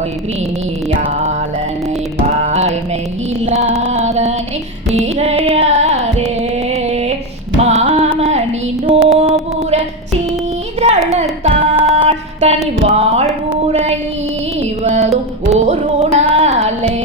நோய் பிணியாளனை வாய்மை இல்லாதனை இகழாரே மாமணி நோபுர சீதளத்தாள் தனி வாழ்வுரைவதும் ஒரு நாளே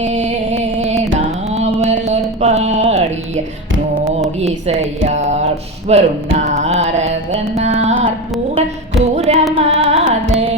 நாவலர் பாடிய நோடிசையார் வரும் நாரதனார் புகழ் கூறமாதே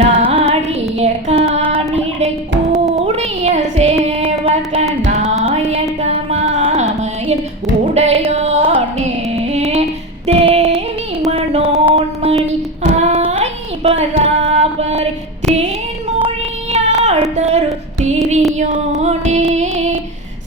நாடிய காணிடை கூடிய சேவக நாயக மாமையில் உடையோனே தேவி மனோன்மணி ஆயி பராபரை தேன்மொழியாள் தரு திரியோனே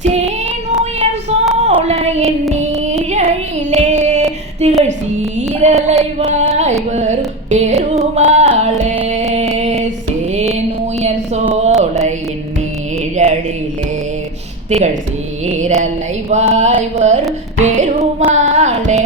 சேனுயர் சோலையின் நீழலிலே திகழ் சீரலை வாய்வர் பெருமாளே சேனுயர் சோலையின் நீழலிலே திகழ் சீரலை வாய்வர் பெருமாளே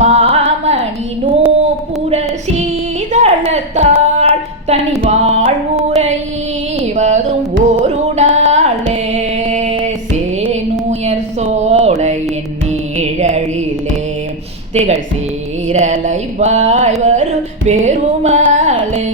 மாமணி நூபுர சீதளத்தாள் தனி வாழ்வுரைவதும் ஒரு நாளே சேனுயர் சோலையின் நீழலிலே திகழ் சீரலை வாய்வர் பெருமாளே.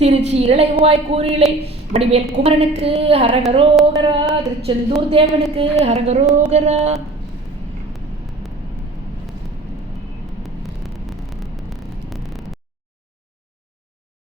திருச்சீரலைவாய் கூறிலை வடிவேல் குமரனுக்கு ஹரஹரோகரா. திருச்செந்தூர் தேவனுக்கு ஹரஹரோகரா.